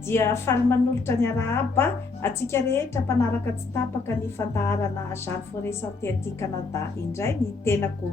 dia faly manolotra ny arahaba atsika rehetra mpanaraka tsy tapaka ny fandaharana Jean Forest aty Canada indray ny tenako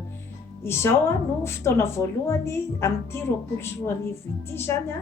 izao no fotoana voalohany amin'ity 24 ity zany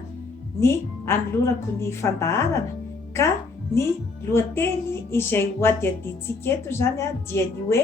ny anolorako ny fandaharana ka ny lohateny izay hoady adintsika eto zany dia ny hoe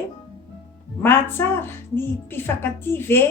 mahatsara ny mpifankatia ve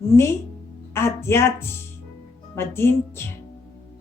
ny adiady madinika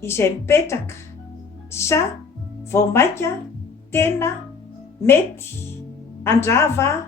izay mipetraka sa vao maika tena mety andrava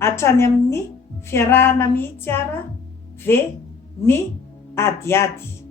hatrany amin'ny fiarahana mihitsy ara ve ny adiady.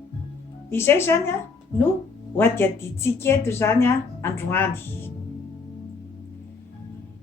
Izay zany no hoady adintsika eto zany androany.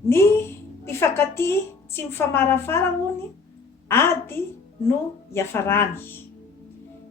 Ny mpifankatia tsy mifamarafara hony ady no hiafarany.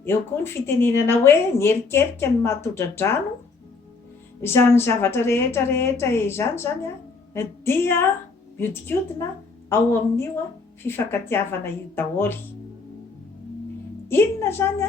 Eo koa ny fitenenana hoe ny erikerika ny mahatondra-drano, izany zavatra rehetra izany dia miodikodina ao amin'io fifankatiavana io daholo. Inona zany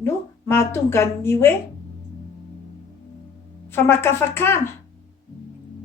no mahatonga ny hoe famakafakana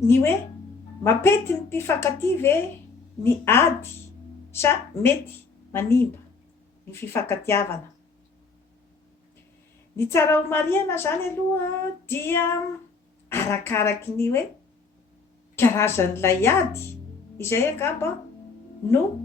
ny hoe mapety ny mpifankatia ve ny ady sa mety manimba ny fifankatiavana. Ny tsara homariana zany aloha dia arakaraky ny hoe karazan'ilay ady izay angamba no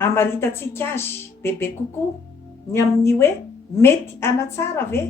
amaritantsika azy bebe kokoa ny amin'ny hoe mety anatsara ve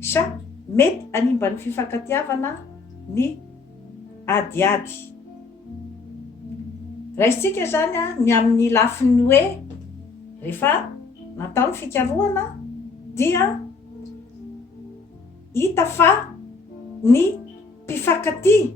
sa mety animba ny fifankatiavana ny adiady. Raisitsika zany ny amin'ny lafiny hoe rehefa natao ny fikarohana dia hita fa ny mpifankatia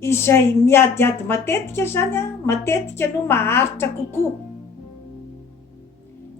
izay miadiady matetika zany matetika no maharitra kokoa.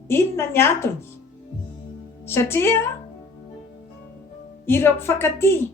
Inona ny antony? Satria ireo mpifankatia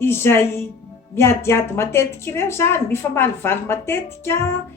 izay miadiady matetika ireo zany mifamalivaly matetika,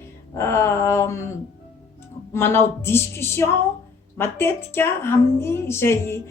manao discussion matetika amin'ny izay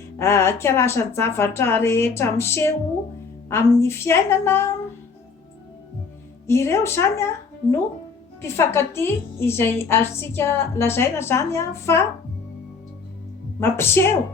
karazan zavatra rehetra miseho amin'ny fiainana, ireo zany no mpifankatia izay azontsika lazaina zany fa mampiseho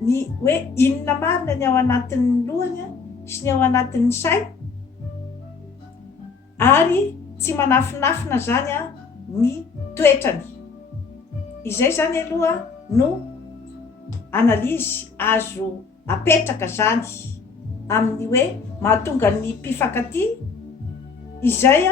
ny hoe inona marina ny ao anatin'ny lohany sy ny ao anatin'ny say, ary tsy manafinafina zany ny toetrany. Izay zany aloha no analizy azo apetraka zany amin'ny hoe mahatonga ny mpifankatia izay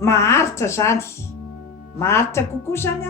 maharitra zany. Maharitra kokoa zany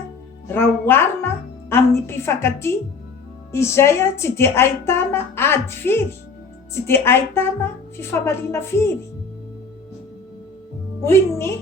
raha oharina amin'ny mpifankatia izay tsy dia ahitana ady firy, tsy dia ahitana fifamaliana firy. Hoy ny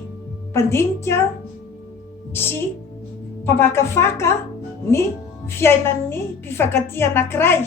mpandinika sy mpamakafaka ny fiainan'ny mpifankatia anankiray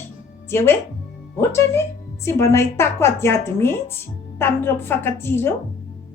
dia hoe ohatrany tsy mba nahitako adiady mihitsy tamin'ireo mpifankatia ireo,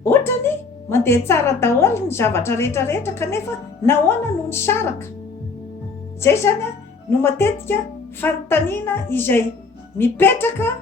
ohatrany mandeha tsara daholo ny zavatra rehetrarehetra kanefa nahoana no nisaraka. Zay zany no matetika fanontaniana izay mipetraka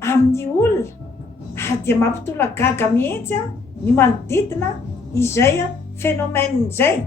amin'ny olona dia mampitola gaga mihitsy ny manodidina izay phénomène zay.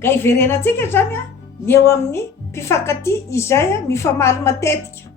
Ka iverenantsika zany ny eo amin'ny mpifankatia izay mifamaly matetika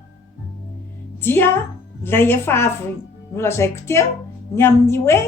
dia ilay efa avy nolazaiko teo ny amin'ny hoe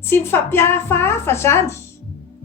tsy mifampihafahafa zany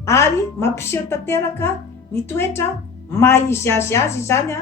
ary mampiseho tanteraka ny toetra maha izy azy zany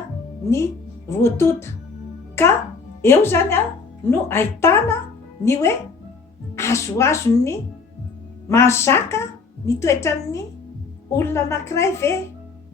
ny roatota. Ka eo zany no ahitana ny hoe azoazo ny mahazaka ny toetran'ny olona anankiray ve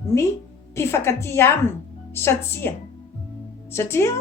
ny mpifankatia aminy satria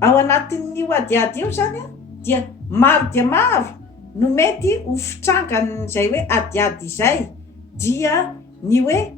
ao anatin'ny adiady io zany dia maro no mety ho fitrangan'izay hoe adiady izay, dia ny hoe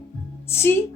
tsy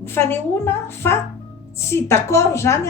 mifanehoana fa tsy d'accord zany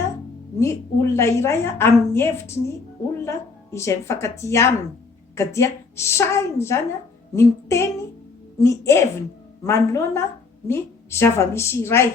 ny olona iray amin'ny hevitry ny olona izay mifankatia aminy, ka dia sainy zany ny miteny ny heviny manoloana ny zavamisy iray.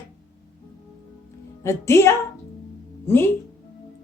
dia ny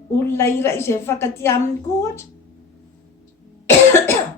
olona iray izay mifankatia aminy koa ohatra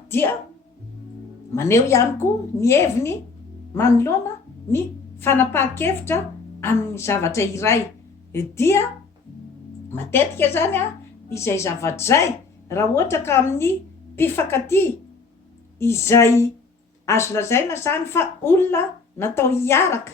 dia maneho ihany koa ny heviny manoloana ny fanapahan-kevitra amin'ny zavatra iray. Dia matetika zany izay zavatra zay raha ohatra ka amin'ny mpifankatia izay azo lazaina zany fa olona natao hiaraka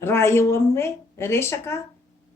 raha eo amin'ny resaka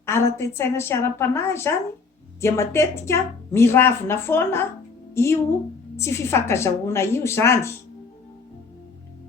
ara-toe-tsaina sy ara-panahy zany, dia matetika miravina foana io tsy fifankazahoana io zany.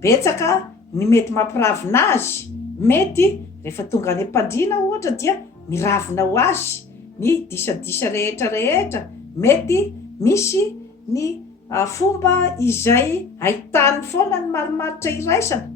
Betsaka ny mety mampiravina azy, mety rehefa tonga any am-pandriana ohatra dia miravina ho azy ny disadisa rehetra, mety misy ny fomba izay ahitany foana ny marimaritra iraisana,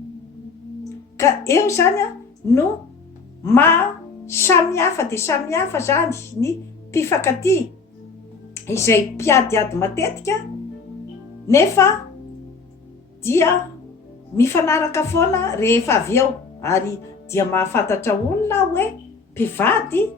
ka eo zany no samihafa de samihafa zany ny mpifankatia izay mpiadiady matetika nefa dia mifanaraka foana rehefa avy eo, ary dia mahafantatra olona hoe mpivady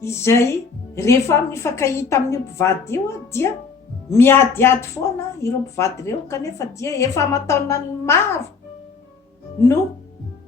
izay rehefa mifankahita amin'io mpivady io dia miadiady foana ireo mpivady ireo, kanefa dia efa mataona ny maro no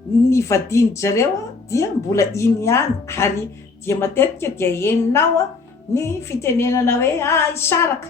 ny vadiny zareo dia mbola iny ihany, ary dia matetika dia heninao ny fitenenana hoe isaraka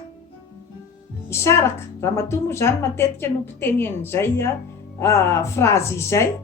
raha matoa moa zany matetika no mpitenen'izay frazy izay,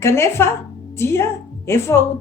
kanefa dia efa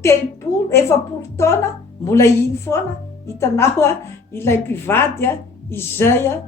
efapolo taona mbola iny foana hitanao ilay mpivady izay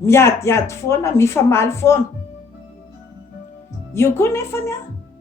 miadiady foana, mifamaly foana. Io koa nefany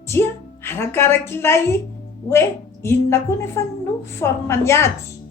dia arakarak'ilay hoe inona koa nefa no forma ny ady,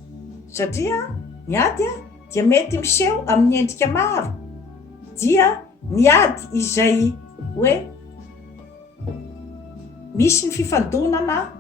satria ny ady dia mety miseho amin'ny endrika maro. Dia ny ady izay hoe misy ny fifandonana,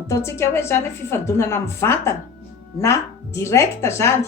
ataontsika hoe zany fifandonana amin'ny vatana na direkta zany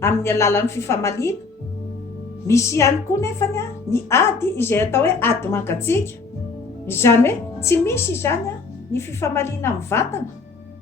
amin'ny alalan'ny fifamaliana. Misy ihany koa nefany ny ady izay atao hoe ady mangatsiaka, izany hoe tsy misy zany ny fifamaliana amin'ny vatana,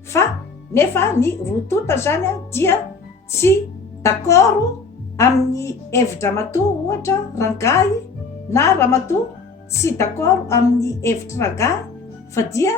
fa nefa ny rotota zany dia tsy d'accord amin'ny hevitra matoa, ohatra rangahy na ramatoa tsy d'accord amin'ny hevitra rangahy, fa dia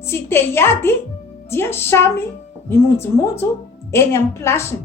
tsy te hiady, dia samy mimonjomonjo eny amin'ny plasiny.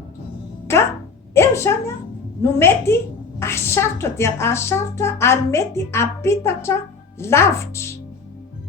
Ka eo zany no mety asarotra dia asarotra, ary mety apitatra lavitra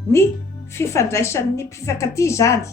ny fifandraisan'ny mpifankatia zany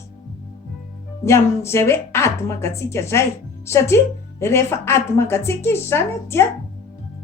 ny amin'izay hoe ady mangatsiaka zay. Satria rehefa ady mangatsiaka izy zany dia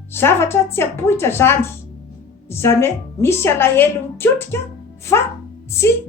zavatra tsy apohitra zany hoe misy alahelo mikotrika fa tsy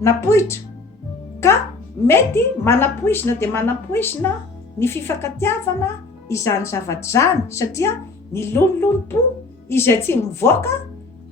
napohitra, ka mety manapoizina de manapoizina ny fifankatiavana izany zavatra zany, satria ny lolompo izay tsy mivoaka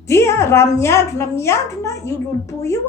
dia raha miandrona io lolompo io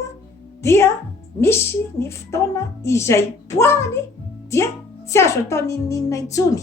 dia misy ny fotoana izay poahany dia tsy azo atao ninninna intsony.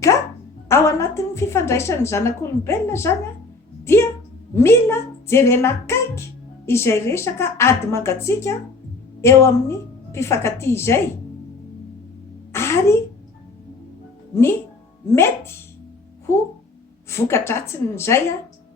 Ka ao anatin'ny fifandraisan'ny zanak'olombelona zany dia mila jerena akaiky izay resaka ady mangatsiaka eo amin'ny mpifankatia izay, ary ny mety ho vokadratsin'izay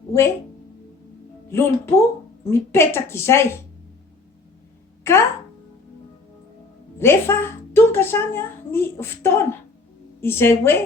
hoe lolompo mipetraka izay. Ka rehefa tonga zany ny fotoana izay hoe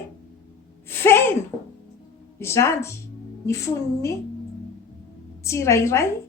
feno zany ny foniny tsirairay,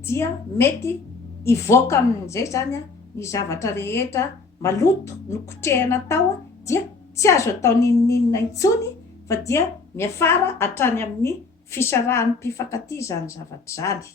dia mety ivoaka amin'izay zany ny zavatra rehetra maloto nokotrehana tao, dia tsy azo atao ninninna intsony, fa dia miafara hatrany amin'ny fisarahan'ny mpifankatia zany zavatra zany.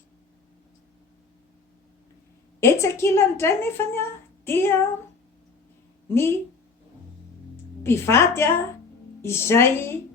Etsy ankilany indray nefany dia ny mpivady izay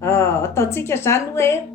ataontsika zany hoe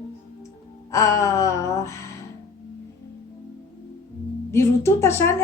ny rotota zany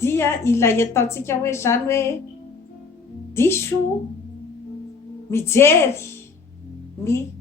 dia ilay ataontsika hoe zany hoe diso mijery ny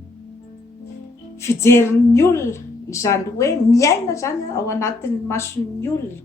fijerin'ny olona, izany hoe miaina zany ao anatin'ny mason'ny olona.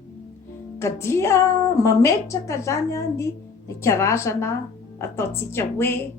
ka dia mametraka zany ny karazana ataontsika hoe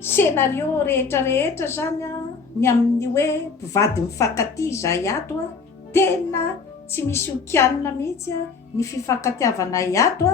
scénario rehetrarehetra zany ny amin'ny hoe mpivady mifankaty zay ato tena tsy misy okianina mihitsy ny fifankatiavanay ato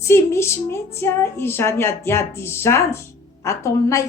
tsy misy mihitsy izany adiady izany ato aminay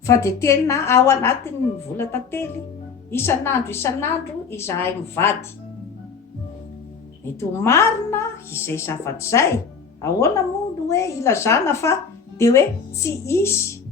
fa de tena ao anatin'ny vola tantely isan'andro izahay mivady. Mety ho marina izay zavatra zay, ahoana moa no hoe ilazana fa de hoe tsy isy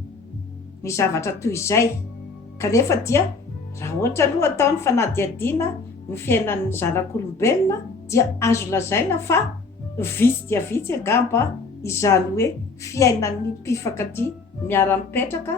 ny zavatra toy izay, kanefa dia raha ohatra aloha ataony fanadihadiana ny fiainan'ny zanak'olombelona dia azo lazaina fa vitsy dia vitsy angamba izany hoe fiainan'ny mpifankaty miara-mipetraka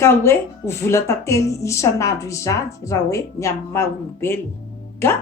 ka hoe ho vola tantely isan'andro izany raha hoe ny amin'ny maha olombelona. Ka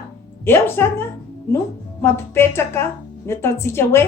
eo zany no mampipetraka ny ataontsika hoe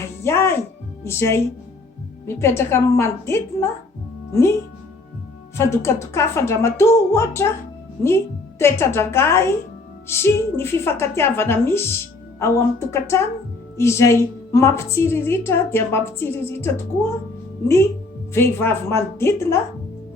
ayay izay mipetraka amin'ny manodidina ny fandokadokafan-dramatoa ohatra ny toetrandrangahy sy ny fifankatiavana misy ao amin'ny tokantrano izay mampitsiriritra dia mampitsiriritra tokoa ny vehivavy manodidina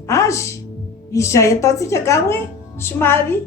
azy izay ataontsika ga hoe somary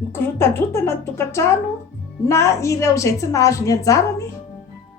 mikorotandrotana ny tokantrano na ireo izay tsy nahazo ny anjarany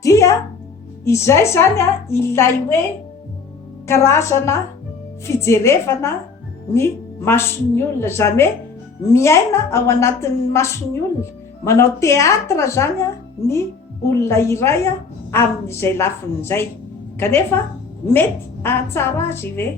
dia izay zany ilay hoe karazana fijerevana ny mason'ny olona, zany hoe miaina ao anatin'ny mason'ny olona, manao teatra zany ny olona iray amin'izay lafin'izay. Kanefa mety ahatsara azy ve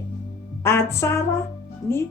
ahatsara ny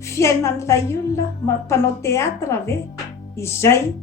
fiainan'ilay olona mpanao teatra ve izay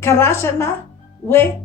karazana hoe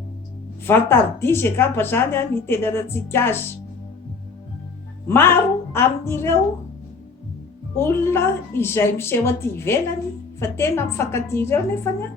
vantardizy angamba zany ny tenerantsika azy. Maro amin'ireo olona izay miseho aty ivelany fa tena mifankaty ireo nefany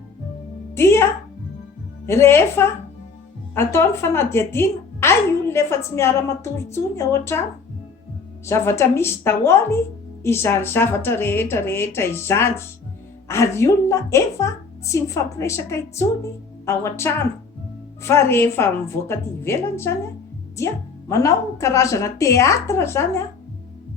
dia rehefa ataony fanadihadiana ay olona efa tsy miara-matoritsony ao an-trano, zavatra misy daholy izany zavatra rehetrarehetra izany ary olona efa tsy mifampiresaka intsony ao an-trano fa rehefa mivoaka aty ivelany zany dia manao karazana teatra zany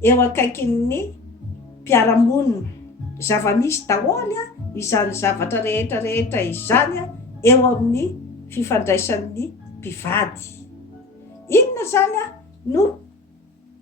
eo akaikin'ny mpiara-monina, zava-misy daholy izany zavatra rehetrarehetra izany eo amin'ny fifandraisan'ny mpivady. Inona zany no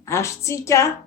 azontsika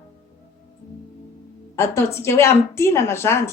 ataontsika hoe amitinana zany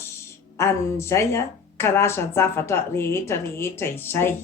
an'izay karazan-javatra rehetrarehetra izay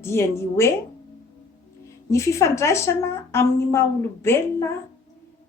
dia ny hoe ny fifandraisana amin'ny maha olombelona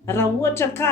raha ohatra ka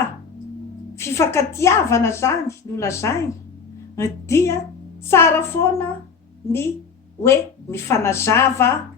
fifankatiavana zany no lazaina dia tsara foana ny hoe mifanazava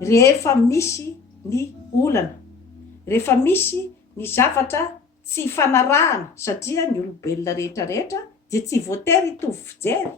rehefa misy ny olana, rehefa misy ny zavatra tsy fanarahana, satria ny olombelona rehetrarehetra dia tsy voatery hitovy fijery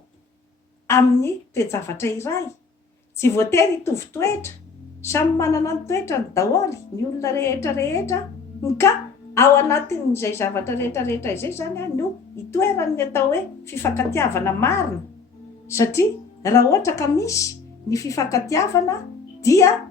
amin'ny toe-javatra iray, tsy voatery hitovy toetra, samy manana ny toetra ny daholy ny olona rehetrarehetra ka ao anatin'izay zavatra rehetrarehetra izay zany no itoeran'ny atao hoe fifankatiavana marina. Satria raha ohatra ka misy ny fifankatiavana dia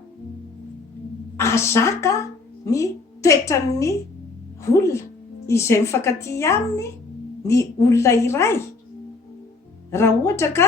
azaka ny toetran'ny olona izay mifankaty aminy ny olona iray raha ohatra ka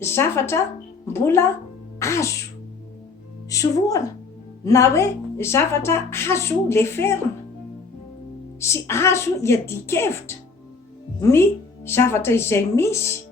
zavatra mbola azo soroana na hoe zavatra azo leferina sy azo iadikevitra ny zavatra izay misy.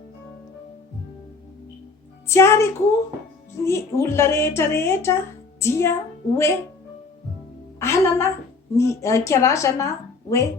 Tsy ariko ny olona rehetrarehetra dia hoe anana ny karazana hoe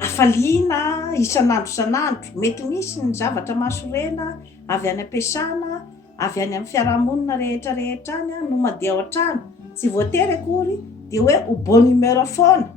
afaliana isan'andro, mety misy ny zavatra mahasorena avy any am-piasana, avy any amin'ny fiarahamonina rehetrarehetra any no mandeha ao an-trano, tsy voatery akory dia hoe ho bon humeur foana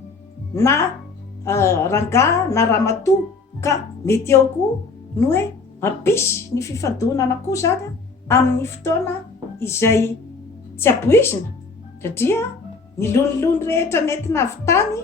na rangahy na ramatoa, ka mety eo koa no hoe mampisy ny fifandonana koa zany amin'ny fotoana izay tsy aboizina, satria ny lonilony rehetra nentina avy tany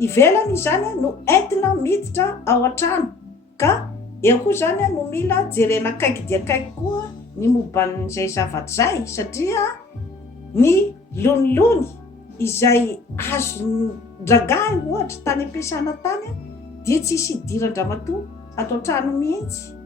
ivelany zany no entina miditra ao an-trano, ka eo koa zany no mila jerena akaiky dia akaiky koa ny momban'izay zavatra zay satria ny lonilony izay azo dragahy ohatra tany ampiasana tany dia tsisy idiran-dramatoa atao trano mihitsy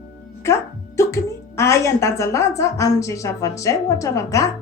ka tokony ahay andanjalanja amin'izay zavatra zay ohatra rangahy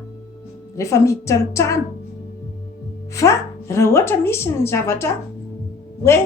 rehefa miditra ny trano fa raha ohatra misy ny zavatra hoe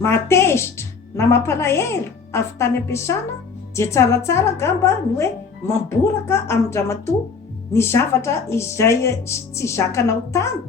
matezitra na mampalahelo avy tany ampiasana dia tsaratsara gamba ny hoe mamboraka amin-dramatoa ny zavatra izay tsy zakanao tany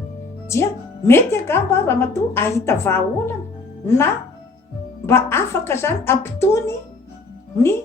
dia mety agamba ramatoa ahita vahaolana na mba afaka zany ampitony ny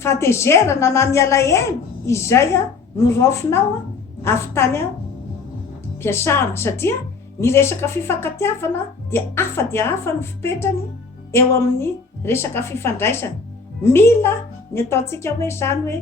fahatezerana na ny alahelo izay noraofinao avy tany ampiasana satria ny resaka fifankatiavana dia afa ny fipetrany eo amin'ny resaka fifandraisana mila ny ataontsika hoe zany hoe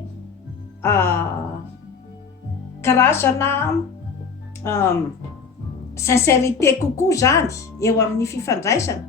karazana sincérité kokoa zany eo amin'ny fifandraisana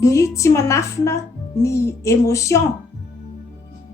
ny tsy manafina ny émotion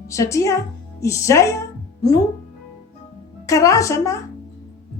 satria izay no karazana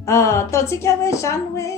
ataontsika hoe zany hoe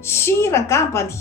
sira gambany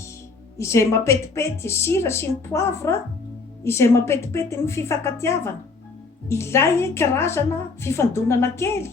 izay mapetipety sira sy ny poivre izay mapetipety ny fifankatiavana ilay karazana fifandonana kely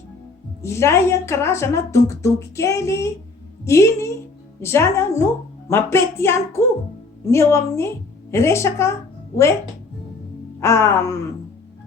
ilay karazana donkidonky kely iny zany no mapety ihany koa ny eo amin'ny resaka hoe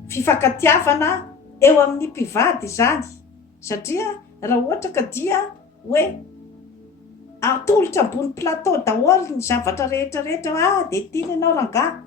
fifankatiavana eo amin'ny mpivady zany satria raha ohatra ka dia hoe atolotra ambony plateau daholo ny zavatra rehetrarehetra dia tiany ianao rangahy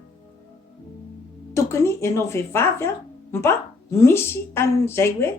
tokony ianao vehivavy mba misy an'izay hoe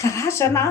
karazana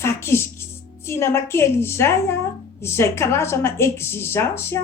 fahakizikinana kely izay karazana exigence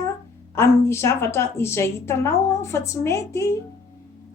amin'ny zavatra izay hitanao fa tsy mety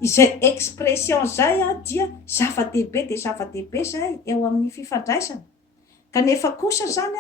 izay expression zay dia zava-dehibe zay eo amin'ny fifandraisana kanefa kosa zany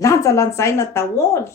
lanjalanjaina daholo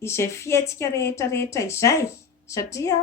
izay fihetsika rehetrarehetra izay satria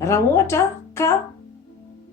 raha ohatra ka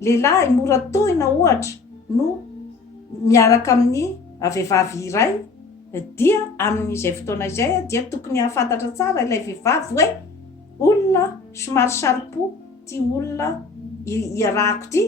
lehilahy mora tohina ohatra no miaraka amin'ny vehivavy iray dia amin'izay fotoana izay dia tokony hahafantatra tsara ilay vehivavy hoe olona somary saripo ty olona iarahako ty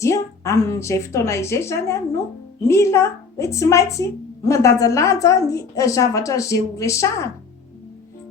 dia amin'izay fotoana izay zany no mila hoe tsy maintsy mandanjalanja ny zavatra zay ho resahana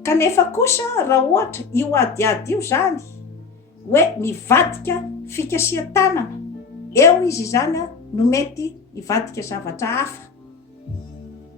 kanefa kosa raha ohatra io adiady io zany hoe mivadika fikasian-tanana eo izy zany no mety hivadika zavatra hafa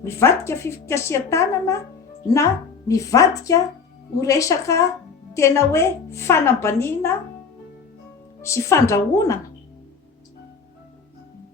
mivadika fikasian-tanana na mivadika ho resaka tena hoe fanambanina sy fandrahonana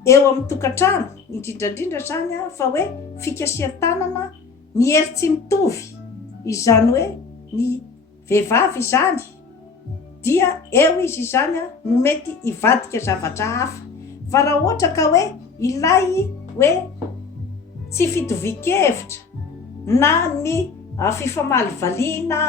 eo amin'ny tokantrano indrindrandrindra zany fa hoe fikasian-tanana ny hery tsy mitovy izany hoe ny vehivavy zany dia eo izy zany no mety hivadika zavatra hafa fa raha ohatra ka hoe ilay hoe tsy fitovikevitra na ny fifamaly-valiana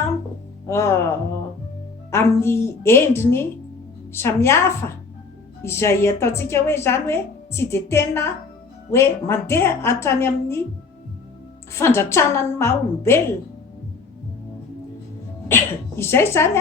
amin'ny endriny samihafa izay ataontsika hoe zany hoe tsy de tena hoe mandeha hatrany amin'ny fandratranany maha-olombelona izay zany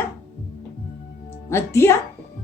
dia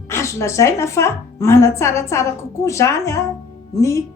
azo lazaina fa manatsaratsara kokoa zany ny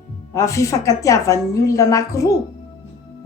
fifankatiavan'ny olona anankiroa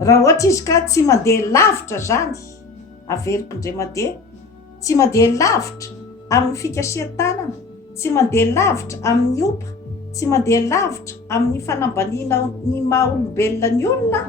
raha ohatra izy ka tsy mandeha lavitra zany averiko indray mandeha tsy mandeha lavitra amin'ny fikasian-tanana tsy mandeha lavitra amin'ny opa tsy mandeha lavitra amin'ny fanambaniana ny maha-olombelona ny olona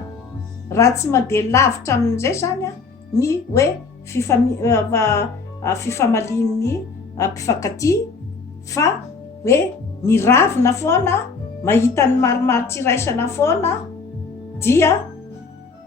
raha tsy mandeha lavitra amin'izay zany ny hoe fifamalian'ny mpifankatia fa hoe miravina foana mahita ny maromaro tsiraisana foana dia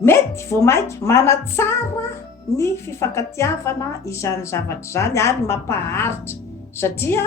mety vao mainky manatsara ny fifankatiavana izany zavatra zany ary mampaharitra satria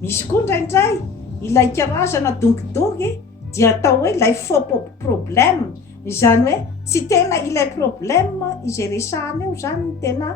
misy koa indraindray ilay karazana dongidongy dia atao hoe ilay faux problème Izany hoe tsy tena ilay problème izay resahana eo zany ny tena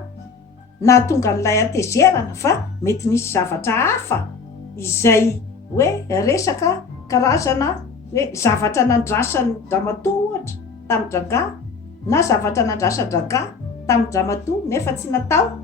nahatonga n'ilay atezerana, fa mety nisy zavatra hafa izay hoe resaka karazana hoe zavatra nandrasan'ny Ramatoa ohatra tamin'ny Draga, na zavatra nandrasa Draga tamin'ny Ramatoa nefa tsy natao,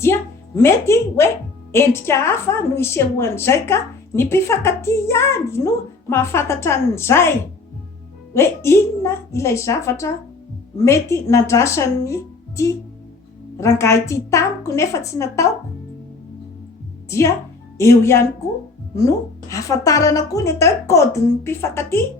dia mety hoe endrika hafa no isehoan'izay, ka ny mpifankatia ihany no mahafantatra an'izay hoe inona ilay zavatra mety nandrasan'ny ty rangahy ty tamiko nefa tsy nataoko. Dia eo ihany koa no hafantarana koa ny atao hoe kôdin'ny mpifankatia,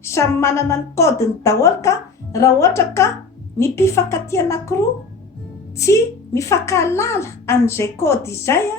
samy manana ny kôdiny daholo, ka raha ohatra ka ny mpifankatia anankiroa tsy mifankahalala an'izay kôdy izay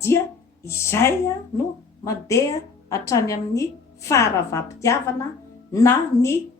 dia izay no mandeha hatrany amin'ny faharavam-pitiavana na ny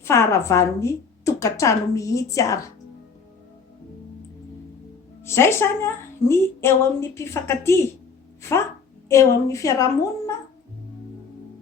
faharavan'ny tokantrano mihitsy ara. Izay zany ny eo amin'ny mpifankatia. Fa eo amin'ny fiarahamonina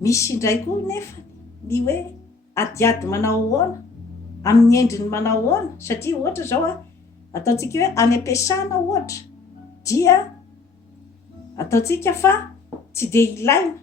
misy indray koa nefa ny hoe adiady manao ahoana amin'ny endriny manao ahoana, satria ohatra zao ataontsika hoe any am-piasana ohatra, dia ataontsika fa tsy dia ilaina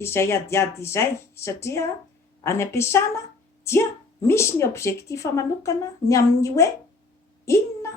izay adiady izay, satria any am-piasana dia misy ny objectif manokana ny amin'ny hoe inona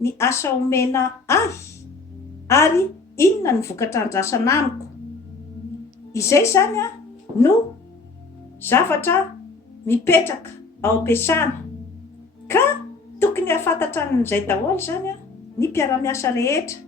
ny asa omena ahy ary inona ny vokatra andrasana amiko. Izay zany no zavatra mipetraka ao am-piasana, ka tokony hafantatra an'izay daholo zany ny mpiara-miasa rehetra.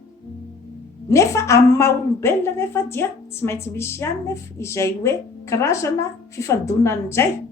Nefa amin'ny maha olombelona nefa dia tsy maintsy misy ihany nefa izay hoe karazana fifandonana izay,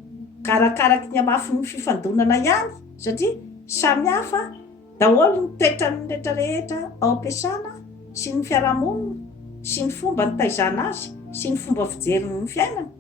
karakaraky ny amafin'ny fifandonana ihany, satria samy hafa daholo ny toetrany rehetrarehetra ao am-piasana sy ny fiarahamonina sy ny fomba nitaizana azy sy ny fomba fijeriny fiainana.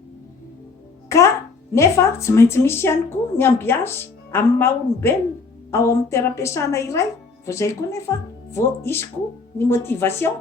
Ka nefa tsy maintsy misy ihany koa ny ambiansy amin'ny maha olombelona ao amin'ny toeram-piasana iray, vao zay koa nefa vao isy koa ny motivation.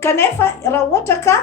Kanefa raha ohatra ka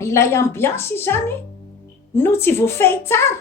ilay ambiansy zany no tsy voafehy tsara,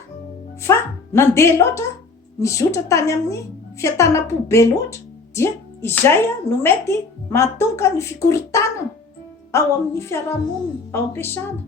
fa nandeha loatra nizotra tany amin'ny fiatanam-pobe loatra, dia izay no mety mahatonga ny fikorontanana ao amin'ny fiarahamonina ao am-piasana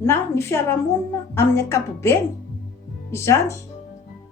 na ny fiarahamonina amin'ny ankapobeny. Izany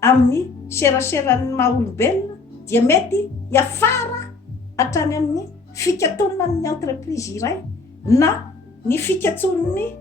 amin'ny seraseran'ny maha olombelona dia mety hiafara hatrany amin'ny fikatolonan'ny entreprise iray na ny fikatson'ny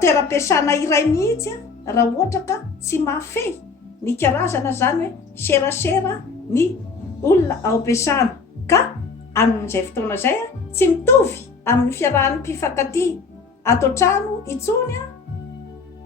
toeram-piasana iray mihitsy raha ohatra ka tsy mahafehy ny karazana zany hoe serasera ny olona ao am-piasana. Ka amin'izay fotoana izay tsy mitovy amin'ny fiarahan'ny mpifankatia ato an-trano itsony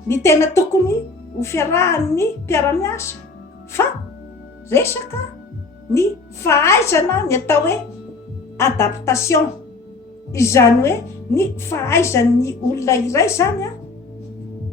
ny tena tokony ho fiarahan'ny mpiara-miasa, fa resaka ny fahaizana ny atao hoe adaptation. Izany hoe ny fahaizan'ny olona iray zany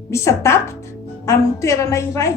misadapta amin'ny toerana iray.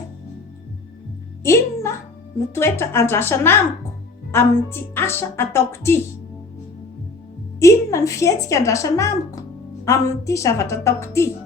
Inona no toetra andrasana amiko amin'ity asa ataoko ity? Inona ny fihetsika andrasana amiko amin'ity zavatra ataoko ity?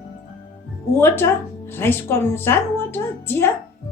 Ohatra raisiko amin'izany ohatra dia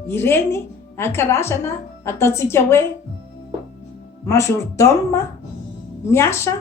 ireny karazana ataontsika hoe majordome miasa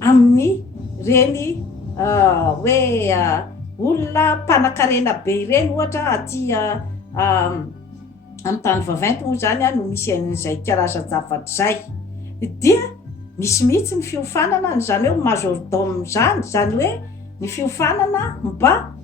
amin'ny reny hoe olona mpanan-karena be ireny ohatra aty amin'ny tany vaventy moa zany no misy an'izay karazan-javatra zay. Dia misy mihitsy ny fiofanana zany hoe majordome zany, zany hoe ny fiofanana mba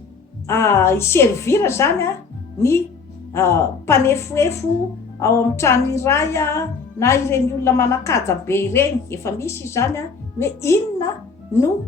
iservira zany ny mpanefoefo ao amin'ny trano iray na ireny olona manan-kaja be ireny. Efa misy zany hoe inona no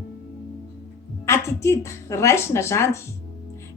attitude raisina zany,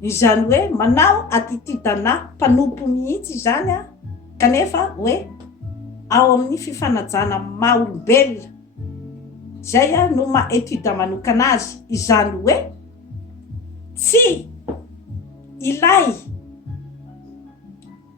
izany hoe manao attitude na mpanompo mihitsy zany kanefa hoe ao amin'ny fifanajana maha olombelona. Zay no maha etude manokana azy. Izany hoe tsy ilay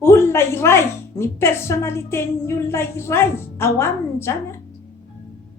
olona iray, ny personnalité-ny olona iray ao aminy zany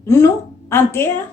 no andeha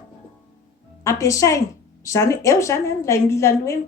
ampiasaina. Zany eo zany ilay milany hoe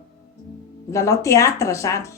milalao teatra zany.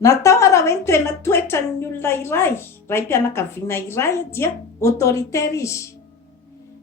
natao raha hoe nitoena toetra ny olona iray mpianakaviana iray dia autoritaire izy,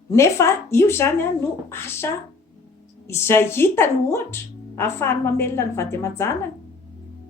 nefa io zany no asa izay hitany ohatra ahafahany mamelona ny vady aman-janany,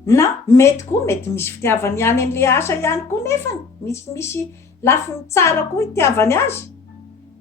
na mety koa mety misy fitiavany ihany an'le asa ihany koa, nefany misy lafiny tsara koa itiavany azy,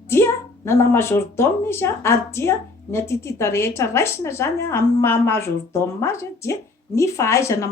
dia nana majordome izy ary dia ny atitida rehetra raisina zany amin'ny maha-majordome azy dia ny fahaizana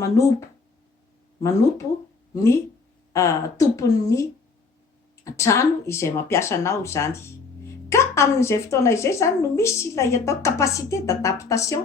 manompo ny tompon'ny trano izay mampiasa anao zany. Ka amin'izay fotoana izay zany no misy ilay atao capacité d'adaptation,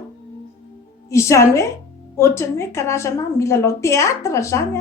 izany hoe ohatrany hoe karazana milalao théâtre zany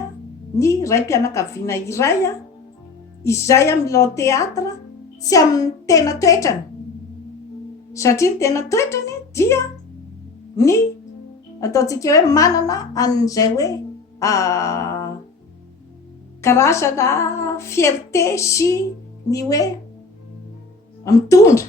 ny raim-pianakaviana iray izay milalao théâtre tsy amin'ny tena toetrany, satria ny tena toetrany dia ny ataontsika hoe manana an'izay hoe karazana fierté sy ny hoe mitondra,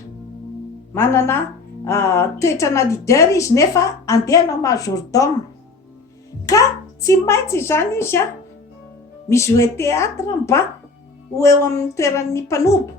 manana toetrana leader izy nefa andehana majordome. Ka tsy maintsy zany izy mijouer théâtre mba ho eo amin'ny toeran'ny mpanompo,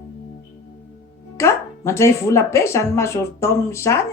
ka mandray vola be zany majordome zany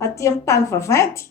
aty amin'ny tany vaventy.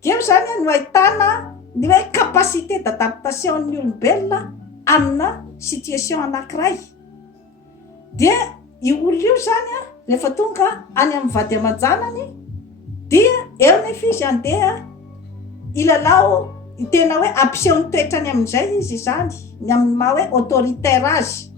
Keo zany no ahitana ny hoe capacité d'adaptation ny olombelona amina situation anankiray, dia io olo io zany rehefa tonga any amin'ny vady aman-janany dia eo nefa izy andeha ilalao tena hoe ampiseho ny toetrany amin'izay izy zany ny amin'ny maha hoe autoritaire azy,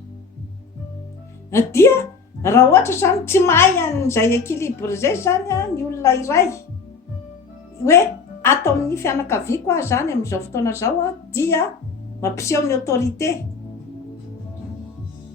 dia raha ohatra zany tsy mahay an'izay équilibre zay zany ny olona iray hoe atao amin'ny fianakaviako zany amin'izao fotoana zao dia mampiseho ny autorité,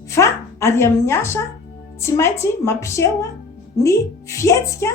fa ary amin'ny asa tsy maintsy mampiseho ny fietsika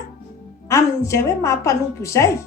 amin'izay hoe mahampanompo zay.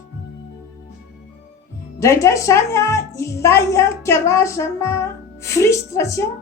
Ndraindray zany ilay karazana frustration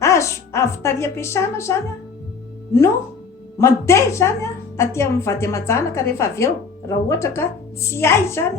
azo avy tary am-piasana zany no mandeha zany aty amin'ny vady aman-janaka rehefa avy eo, raha ohatra ka tsy hay zany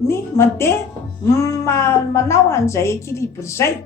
ny mandeha manao an'izay équilibre zay,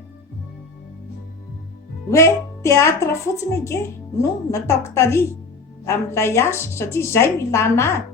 hoe théâtre fotsiny ege no nataoko tary amin'ilay asa satria zay milana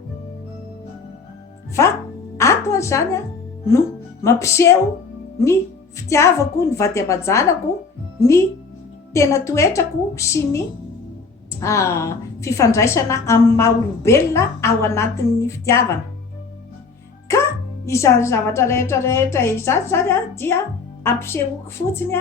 fa ato zany no mampiseho ny fitiavako ny vady aman-janako, ny tena toetrako sy ny fifandraisana amin'ny maha olombelona ao anatin'ny fitiavana. Ka izany zavatra rehetra izany zany dia ampisehoako fotsiny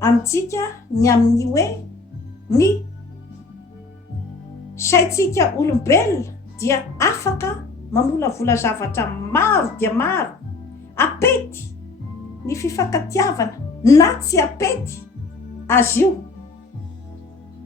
amintsika ny amin'ny hoe ny saitsika olombelona dia afaka mamolavola zavatra maro dia maro, apety ny fifankatiavana na tsy apety azy io.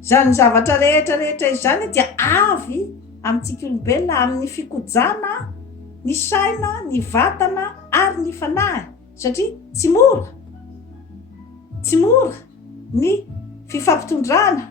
Zany zavatra rehetra izany dia avy amintsika olombelona amin'ny fikojana ny saina, ny vatana ary ny fanahy, satria tsy mora ny fifampitondrana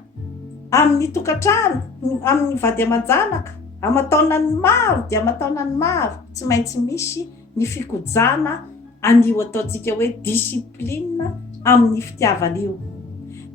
amin'ny tokantrano, amin'ny vady aman-janaka, amataonany maro dia amataonany maro, tsy maintsy misy ny fikojana an'io ataontsika hoe discipline amin'ny fitiavana io.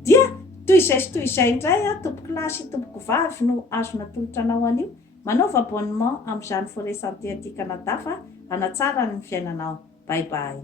Dia toy izay indray tompoko lahy sy tompoko vavy no azona tolotra anao an'io, manaova abonnement amin'izany forêt santé aty Canada fa hanatsara ny fiainanao. Bye bye.